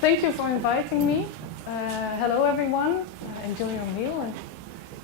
Thank you for inviting me. Hello everyone, enjoy your meal and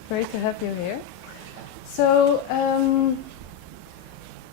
great to have you here. So,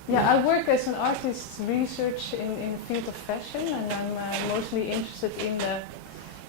I work as an artist research in the field of fashion, and I'm mostly interested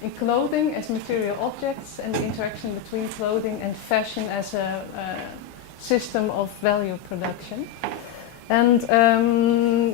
in clothing as material objects and the interaction between clothing and fashion as a system of value production. And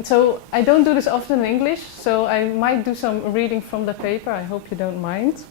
so I don't do this often in English, so I might do some reading from the paper. I hope you don't mind.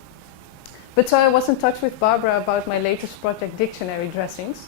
But so I was in touch with Barbara about my latest project, dictionary dressings.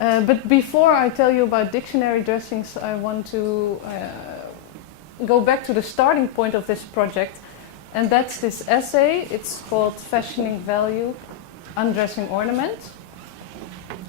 But before I tell you about dictionary dressings, I want to go back to the starting point of this project, and that's this essay. It's called Fashioning Value, Undressing Ornament.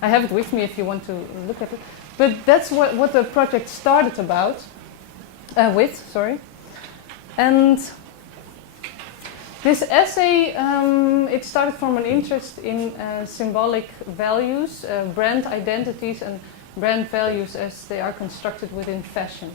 I have it with me if you want to look at it. But that's what the project started with. And this essay, it started from an interest in symbolic values, brand identities and brand values as they are constructed within fashion.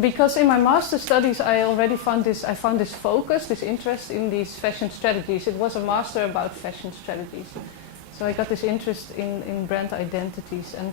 Because in my master's studies I found this focus, this interest in these fashion strategies. It was a master about fashion strategies. So I got this interest in brand identities, and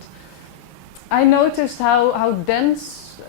I noticed how dense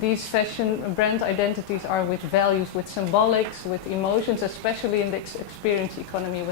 these fashion brand identities are with values, with symbolics, with emotions, especially in the experience economy,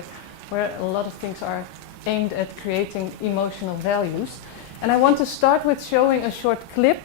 where a lot of things are aimed at creating emotional values. And I want to start with showing a short clip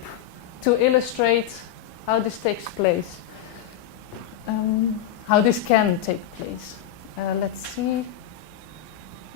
to illustrate how this takes place, how this can take place. Let's see.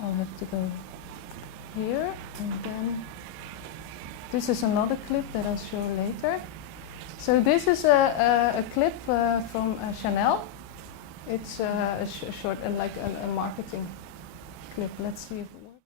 I'll have to go here, and then this is another clip that I'll show later. So this is a clip from Chanel. It's a short and like a marketing clip. Let's see if it works.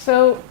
So,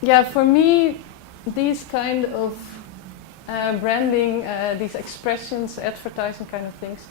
yeah, for me, these kind of branding, these expressions, advertising kind of things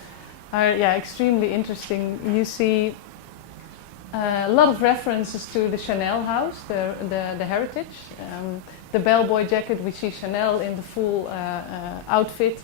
are extremely interesting. You see a lot of references to the Chanel house, the heritage. The bellboy jacket, we see Chanel in the full outfit.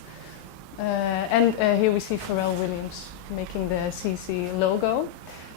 And here we see Pharrell Williams making the CC logo.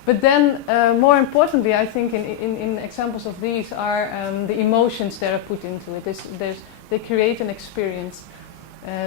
But then, more importantly, I think in examples of these are the emotions that are put into it. They create an experience.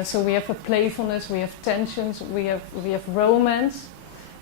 So we have a playfulness, we have tensions, we have romance.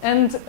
And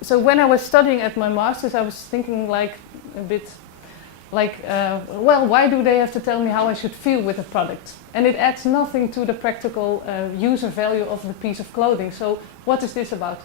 so when I was studying at my master's, I was thinking why do they have to tell me how I should feel with a product? And it adds nothing to the practical user value of the piece of clothing. So what is this about?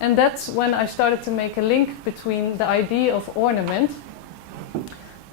And that's when I started to make a link between the idea of ornament.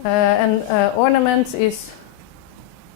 Ornament is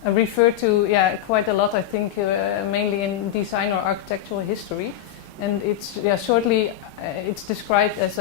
referred to quite a lot, I think, mainly in design or architectural history. And it's shortly it's described as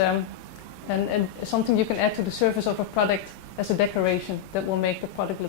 something you can add to the surface of a product as a decoration that will make the product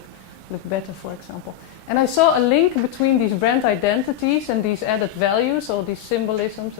look better, for example. And I saw a link between these brand identities and these added values, all these symbolisms,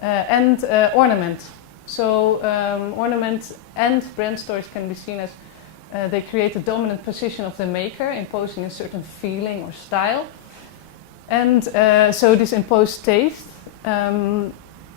and ornament. So ornament and brand stories can be seen as they create a dominant position of the maker, imposing a certain feeling or style. And so this imposed taste, and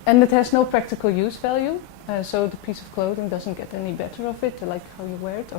it has no practical use value. So the piece of clothing doesn't get any better of it, like how you wear it.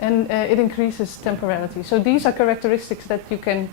And it increases temporality. So these are characteristics that you can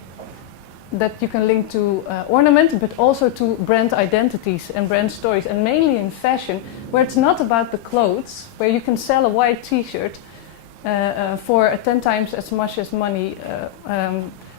link to ornament, but also to brand identities and brand stories, and mainly in fashion, where it's not about the clothes, where you can sell a white t-shirt for 10 times as much as money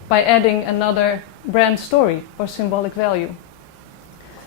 by adding another brand story or symbolic value.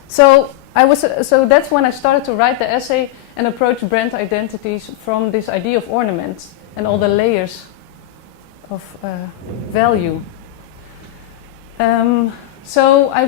So that's when I started to write the essay and approach brand identities from this idea of ornament and all the layers of value. So I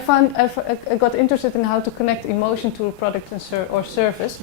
got interested in how to connect emotion to a product or service.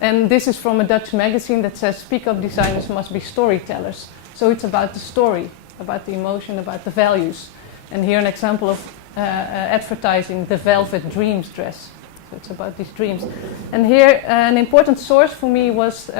And this is from a Dutch magazine that says pick-up designers must be storytellers. So it's about the story, about the emotion, about the values. And here an example of advertising the Velvet Dreams dress. So it's about these dreams. And here an important source for me was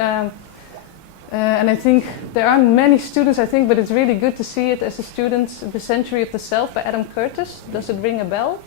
And I think there aren't many students, I think, but it's really good to see it as a student, The Century of the Self by Adam Curtis. Does it ring a bell?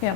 Yeah.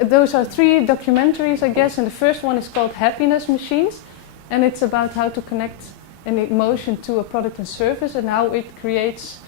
Those are 3 documentaries, I guess, and the first one is called Happiness Machines, and it's about how to connect an emotion to a product and service and how it creates,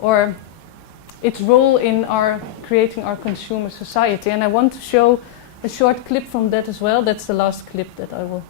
or its role in creating our consumer society. And I want to show a short clip from that as well. That's the last clip that I will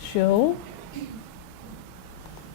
show.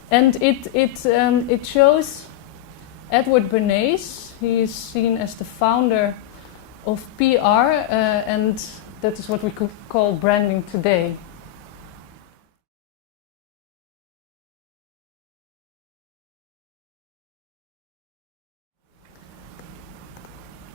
And it shows Edward Bernays. He is seen as the founder of PR, and that is what we could call branding today.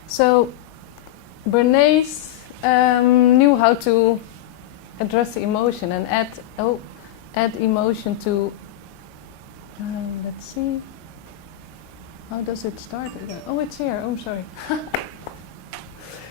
So Bernays knew how to address the emotion and add emotion to. Let's see. How does it start again? Oh, it's here. Oh, I'm sorry.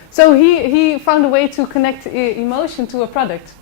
So he found a way to connect emotion to a product.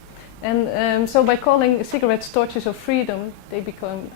And so by calling cigarettes torches of freedom, they become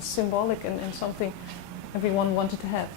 symbolic and something everyone wanted to have.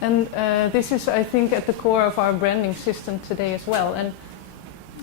And this is, I think, at the core of our branding system today as well. And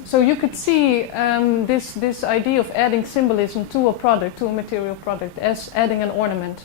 so you could see this idea of adding symbolism to a product, to a material product, as adding an ornament.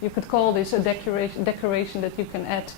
You could call this a decoration that you can add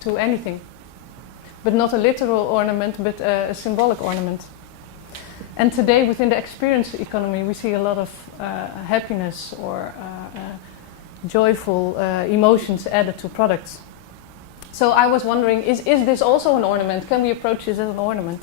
to anything. But not a literal ornament, but a symbolic ornament. And today, within the experience economy, we see a lot of happiness or joyful emotions added to products. So I was wondering, is this also an ornament? Can we approach this as an ornament?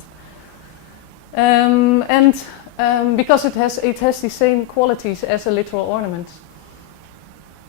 Because it has the same qualities as a literal ornament.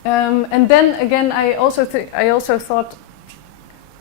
And then again, I also thought,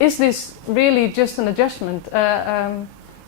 is this really just an adjustment?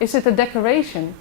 Is it a decoration?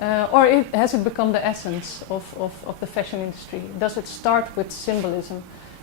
Or has it become the essence of the fashion industry? Does it start with symbolism?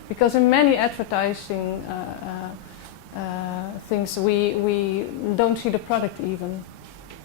Because in many advertising things, we don't see the product even.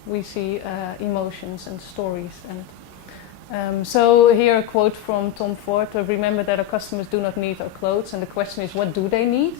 We see emotions and stories. And so here a quote from Tom Ford: "Remember that our customers do not need our clothes, and the question is, what do they need?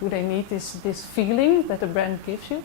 Do they need this feeling that the brand gives you?"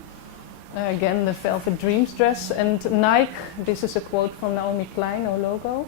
Again, the Velvet Dreams dress. And Nike, this is a quote from Naomi Klein, our logo,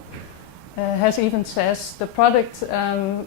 has even says, the product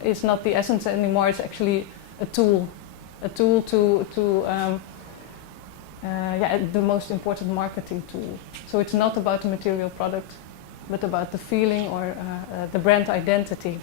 is not the essence anymore, it's actually a tool to the most important marketing tool. So it's not about the material product, but about the feeling or the brand identity.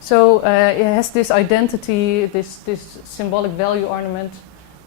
So it has this identity, this symbolic value ornament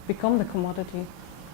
become the commodity.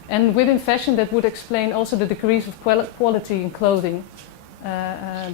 And within fashion, that would explain also the degrees of quality in clothing,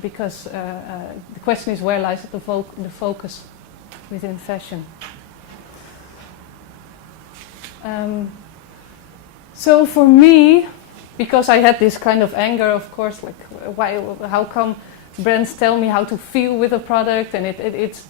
because the question is, where lies the focus within fashion? So for me, because I had this kind of anger, of course, like how come brands tell me how to feel with a product, and it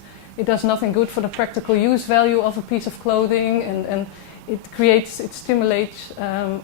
does nothing good for the practical use value of a piece of clothing, and it stimulates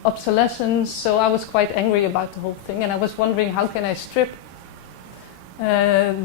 obsolescence. So I was quite angry about the whole thing, and I was wondering, how can I strip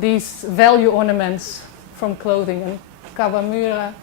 these value ornaments from clothing? And Kawamura,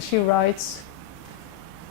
she writes,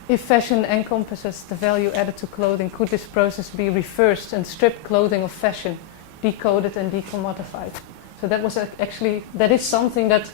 if fashion encompasses the value added to clothing, could this process be reversed and strip clothing of fashion, decoded and decommodified? So that was that is something that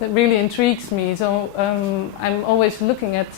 really intrigues me. So I'm always looking at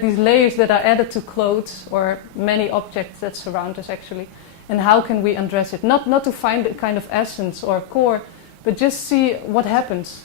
these layers that are added to clothes or many objects that surround us actually, and how can we undress it? Not to find a kind of essence or core, but just see what happens,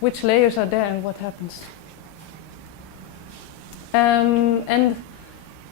which layers are there and what happens. And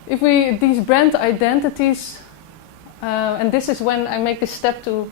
if these brand identities, and this is when I make this step to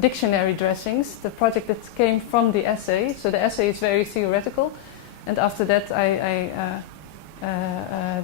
dictionary dressings, the project that came from the essay. So the essay is very theoretical, and after that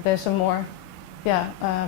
there's a more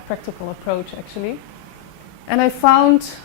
practical approach actually. And I found,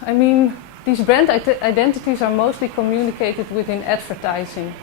these brand identities are mostly communicated within advertising.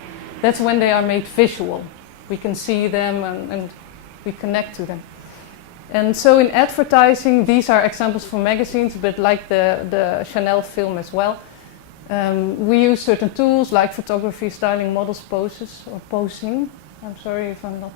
That's when they are made visual. We can see them and we connect to them. And so in advertising, these are examples from magazines, but like the Chanel film as well, We use certain tools like photography, styling, models, poses, or posing. I'm sorry if I'm not...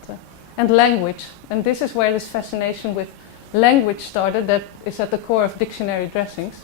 and language. And this is where this fascination with language started, that is at the core of dictionary dressings.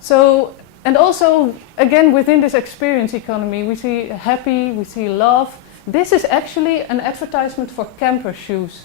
So, and also, again, within this experience economy, we see happy, we see love. This is actually an advertisement for camper shoes.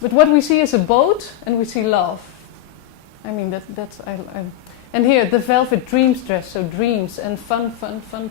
But what we see is a boat, and we see love. I mean, that's... And here, the velvet dreams dress, so dreams and fun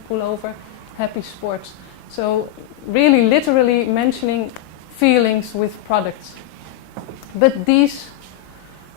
pullover, happy sports. So really literally mentioning feelings with products. But the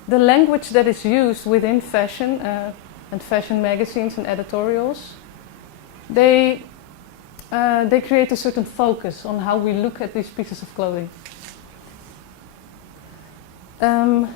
language that is used within fashion and fashion magazines and editorials, they create a certain focus on how we look at these pieces of clothing. And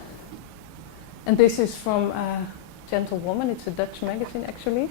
this is from Gentlewoman. It's a Dutch magazine, actually.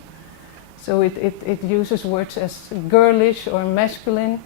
So it uses words as girlish or masculine,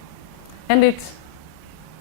and it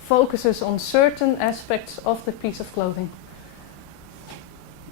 focuses on certain aspects of the piece of clothing.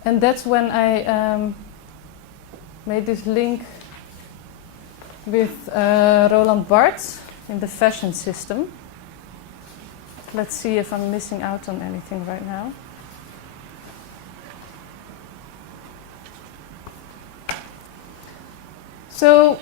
And that's when I made this link with Roland Barthes in the fashion system. Let's see if I'm missing out on anything right now. So,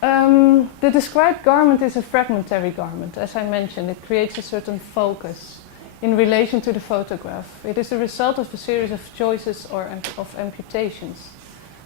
the described garment is a fragmentary garment, as I mentioned. It creates a certain focus in relation to the photograph. It is the result of a series of choices or of amputations.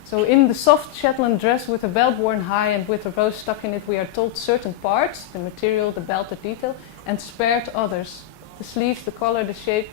So in the soft Shetland dress with a belt worn high and with a rose stuck in it, we are told certain parts, the material, the belt, the detail, and spared others, the sleeves, the collar, the shape,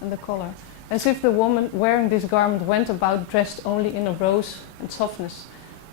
and the collar. As if the woman wearing this garment went about dressed only in a rose and softness.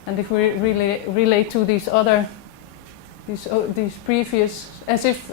And if we relate to these previous, as if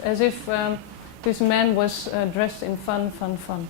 this man was dressed in fun.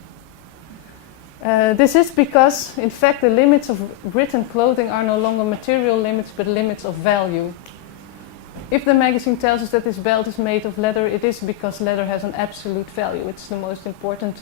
This is because, in fact, the limits of written clothing are no longer material limits, but limits of value. If the magazine tells us that this belt is made of leather, it is because leather has an absolute value. It's the most important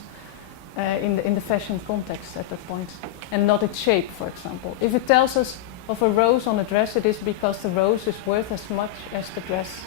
in the fashion context at that point, and not its shape, for example. If it tells us of a rose on a dress, it is because the rose is worth as much as the dress.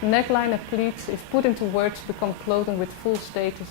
Neckline and pleats, if put into words, become clothing with full status,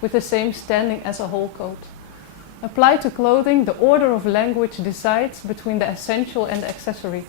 with the same standing as a whole coat. Applied to clothing, the order of language decides between the essential and the accessory.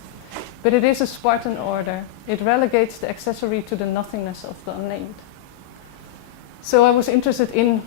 But it is a Spartan order. It relegates the accessory to the nothingness of the unnamed. So I was interested in,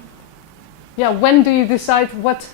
when do you decide what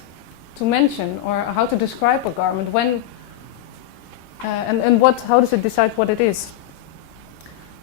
to mention or how to describe a garment? When how does it decide what it is?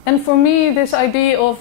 And for me, this idea of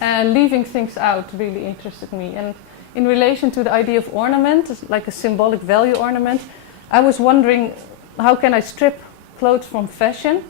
leaving things out really interested me. And in relation to the idea of ornament, like a symbolic value ornament, I was wondering, how can I strip clothes from fashion?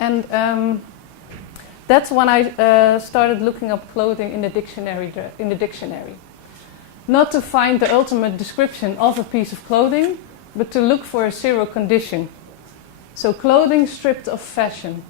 And that's when I started looking up clothing in the dictionary. Not to find the ultimate description of a piece of clothing, but to look for a zero condition. So clothing stripped of fashion.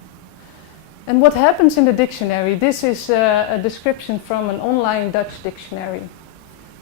And what happens in the dictionary, this is a description from an online Dutch dictionary,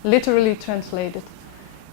literally translated.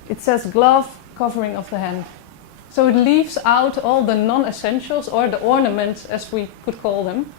It says glove, covering of the hand. So it leaves out all the non-essentials, or the ornaments as we could call them,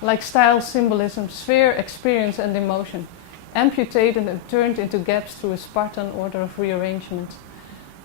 like style, symbolism, sphere, experience and emotion, amputated and turned into gaps through a Spartan order of rearrangement.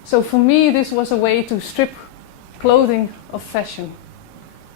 So for me, this was a way to strip clothing of fashion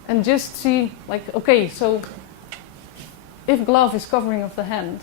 and just see, like, okay, so if glove is covering of the hand,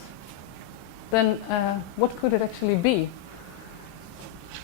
then what could it actually be?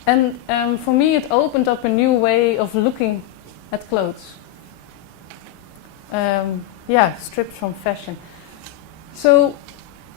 And for me, it opened up a new way of looking at clothes. Stripped from fashion. So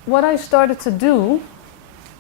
what I started to do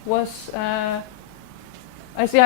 was, I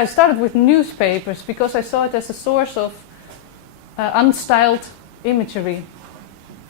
started with newspapers because I saw it as a source of unstyled imagery.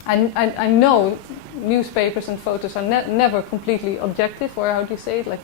I know newspapers and photos are never completely objective, or how do you say it?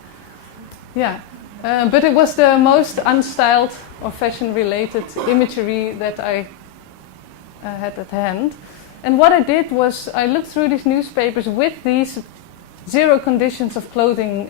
But it was the most unstyled or fashion-related imagery that I had at hand. And what I did was I looked through these newspapers with these zero conditions of clothing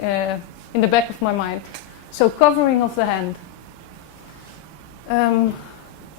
in the back of my mind. So covering of the hand.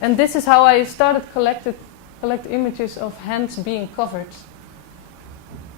And this is how I started collect images of hands being covered.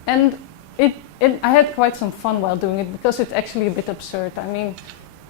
And I had quite some fun while doing it because it's actually a bit absurd. I mean,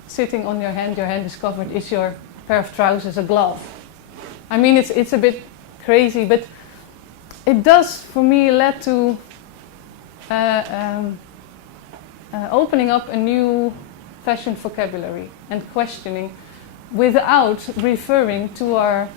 sitting on your hand is covered. Is your pair of trousers a glove? I mean, it's a bit crazy, but it does, for me, led to opening up a new fashion vocabulary and questioning without referring to our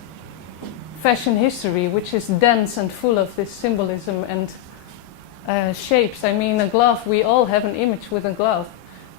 fashion history, which is dense and full of this symbolism and shapes. I mean, a glove, we all have an image with a glove,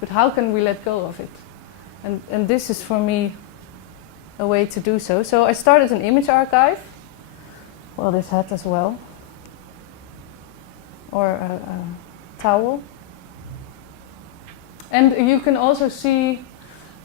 but how can we let go of it? And this is, for me, a way to do so. So I started an image archive. Well, this hat as well. Or a towel. And you can also see,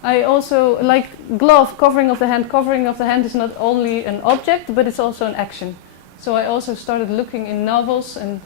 I also, like glove, covering of the hand is not only an object, but it's also an action. So I also started looking in novels and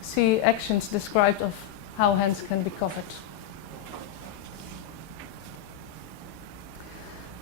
see actions described of how hands can be covered.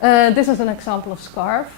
This is an example of scarf.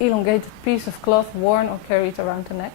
Elongated piece of cloth worn or carried around the neck.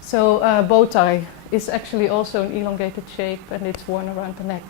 So bow tie is actually also an elongated shape and it's worn around the neck.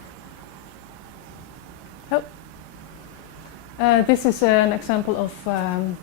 This is an example of,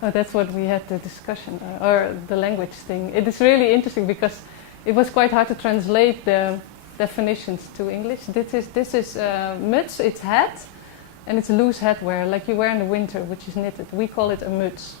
that's what we had the discussion, or the language thing. It is really interesting because it was quite hard to translate the definitions to English. This is muts, it's hat, and it's loose headwear, like you wear in the winter, which is knitted. We call it a muts.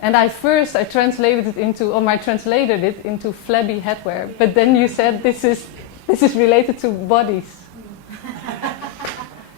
And I translated it into, or I translated it into flabby headwear. But then you said this is related to bodies.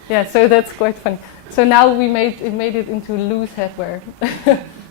Yeah, so that's quite funny. So now we made it into loose headwear.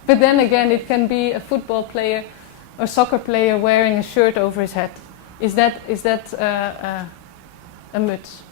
But then again, it can be a football player or soccer player wearing a shirt over his head. Is that a muts?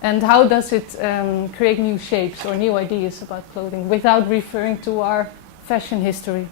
And how does it create new shapes or new ideas about clothing without referring to our fashion history?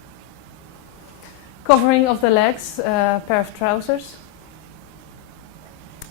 Covering of the legs, pair of trousers.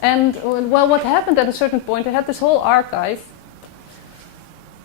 And well, what happened at a certain point, I had this whole archive,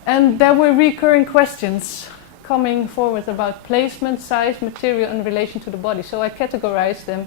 and there were recurring questions coming forward about placement, size, material, and relation to the body. So I categorized them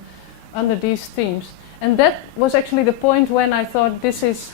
under these themes. And that was actually the point when I thought this is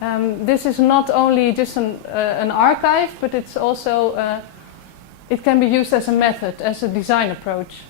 not only just an archive, but it's also it can be used as a method, as a design approach.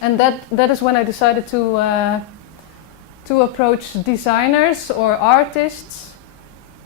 And that is when I decided to approach designers or artists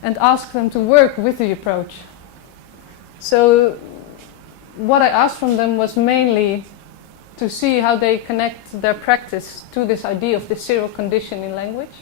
and ask them to work with the approach. So what I asked from them was mainly to see how they connect their practice to this idea of this zero condition in language,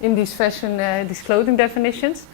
in these these clothing definitions.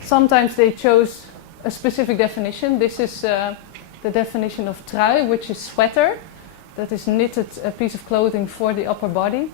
Sometimes they chose a specific definition. This is the definition of trui, which is sweater, that is knitted a piece of clothing for the upper body,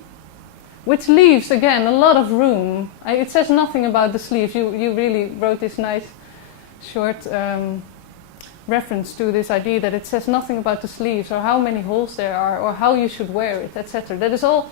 which leaves, again, a lot of room. It says nothing about the sleeves. You really wrote this nice short reference to this idea that it says nothing about the sleeves or how many holes there are or how you should wear it, etc. That is all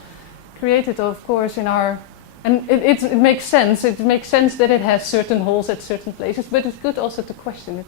created, of course, in our... And it makes sense. It makes sense that it has certain holes at certain places, but it's good also to question it.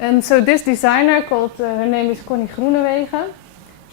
And so this designer, her name is Connie Groenewegen,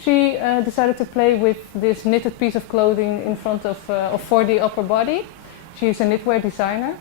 she decided to play with this knitted piece of clothing in front of for the upper body. She's a knitwear designer.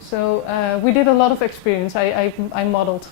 So we did a lot of experience. I modeled.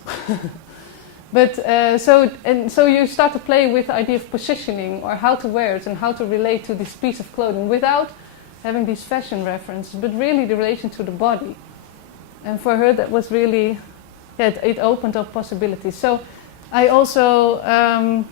But so you start to play with the idea of positioning or how to wear it and how to relate to this piece of clothing without having these fashion references, but really the relation to the body. And for her that was really, it opened up possibilities. So I also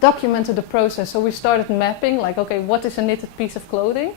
documented the process. So we started mapping, like, okay, what is a knitted piece of clothing?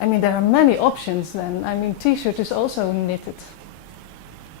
I mean, there are many options then. I mean, t-shirt is also knitted,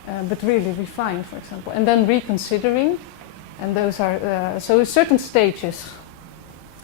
but really refined, for example. And then reconsidering, and those are, so certain stages.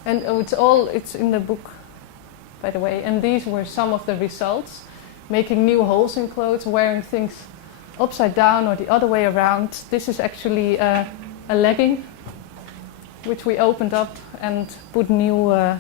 And it's in the book, by the way. And these were some of the results. Making new holes in clothes, wearing things upside down or the other way around. This is actually a legging, which we opened up and put new, how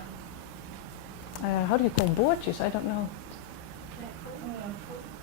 do you call boardjes? I don't know.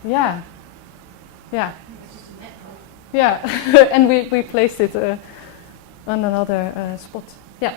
Yeah, yeah, It's just a metal. yeah. And we placed it on another spot. Yeah.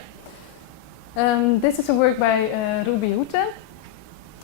This is a work by Ruby Hoete.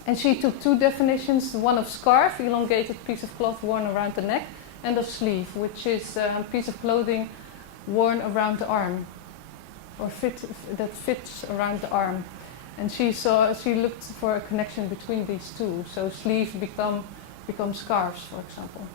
And she took two definitions, one of scarf, elongated piece of cloth worn around the neck, and of sleeve, which is a piece of clothing worn around the arm, or that fits around the arm. And she looked for a connection between these two. So sleeves become scarves, for example.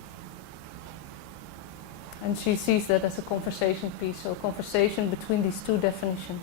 And she sees that as a conversation piece, so a conversation between these two definitions.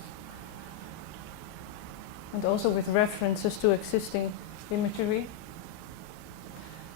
And also with references to existing imagery.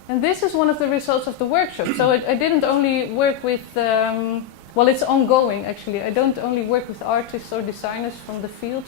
And this is one of the results of the workshop. So I didn't only work with, well, it's ongoing actually. I don't only work with artists or designers from the field,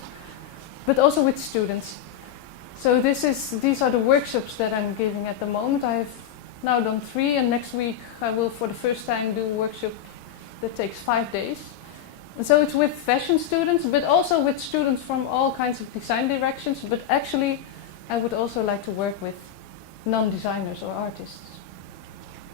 but also with students. So these are the workshops that I'm giving at the moment. I have now done 3, and next week I will for the first time do a workshop that takes 5 days. And so it's with fashion students, but also with students from all kinds of design directions. But actually, I would also like to work with non-designers or artists.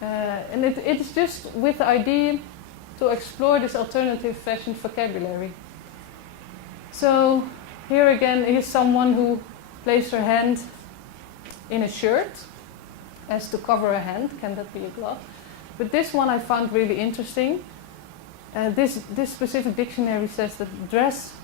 And it's just with the idea to explore this alternative fashion vocabulary. So here again is someone who placed her hand in a shirt as to cover a hand. Can that be a glove? But this one I found really interesting. This specific dictionary says that dress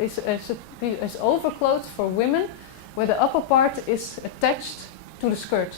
is overclothes for women, where the upper part is attached to the skirt.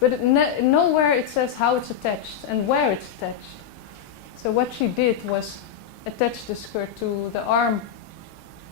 But nowhere it says how it's attached and where it's attached. So what she did was attach the skirt to the arm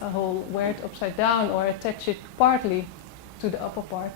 hole, wear it upside down, or attach it partly to the upper part.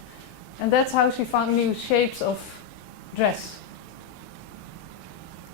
And that's how she found new shapes of dress.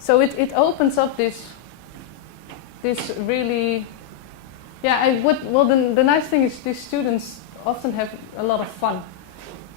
So it opens up this really, yeah. The nice thing is these students often have a lot of fun,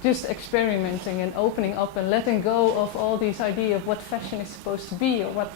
just experimenting and opening up and letting go of all these ideas of what fashion is supposed to be or what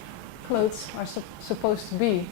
clothes are supposed to be.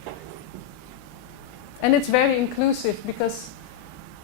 And it's very inclusive because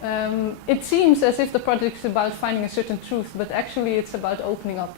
it seems as if the project is about finding a certain truth, but actually it's about opening up.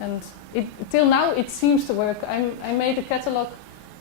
And till now it seems to work. I made a catalog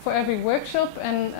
for every workshop, and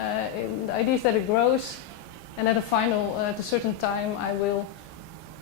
the idea is that it grows, and at a certain time I will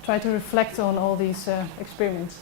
try to reflect on all these experiments.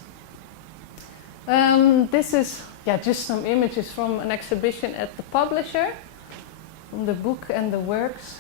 This is just some images from an exhibition at the publisher, from the book and the works.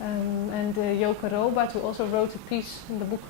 And Joke Robat, who also wrote a piece in the book,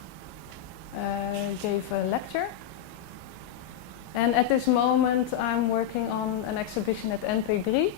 gave a lecture. And at this moment I'm working on an exhibition at NP3.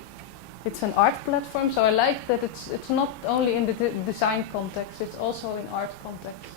It's an art platform, so I like that it's not only in the design context, it's also in art context.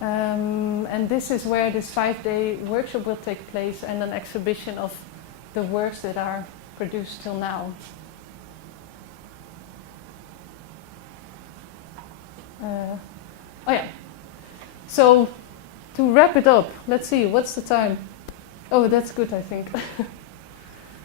And this is where this 5-day workshop will take place, and an exhibition of the works that are produced till now. So to wrap it up, let's see, what's the time? Oh, that's good, I think.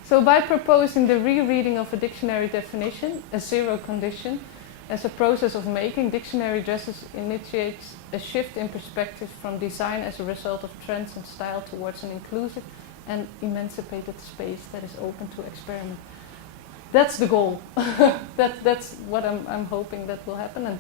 So by proposing the rereading of a dictionary definition, a zero condition, as a process of making, dictionary dresses initiates a shift in perspective from design as a result of trends and style towards an inclusive and emancipated space that is open to experiment. That's the goal. That's what I'm hoping that will happen. And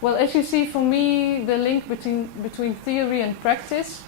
well, as you see, for me, the link between theory and practice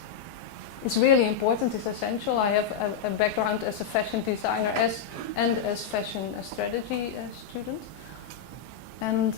is really important, is essential. I have a background as a fashion designer and as fashion strategy student. And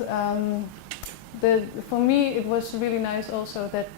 for me, it was really nice also that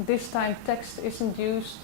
this time text isn't used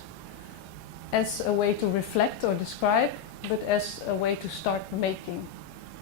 as a way to reflect or describe, but as a way to start making.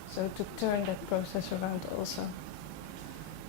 So to turn that process around also.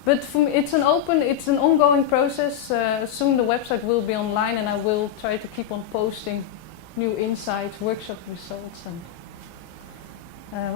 But for me, it's an ongoing process. Soon the website will be online, and I will try to keep on posting new insights, workshop results. And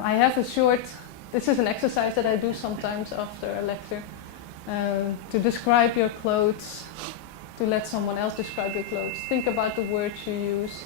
I have this is an exercise that I do sometimes after a lecture, to describe your clothes, to let someone else describe your clothes. Think about the words you use.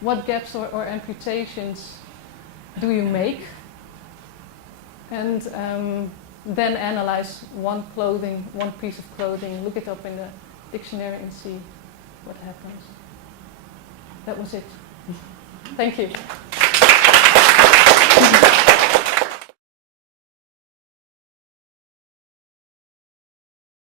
What gaps or amputations do you make? And then analyze one piece of clothing, look it up in dictionary and see what happens. That was it. Thank you.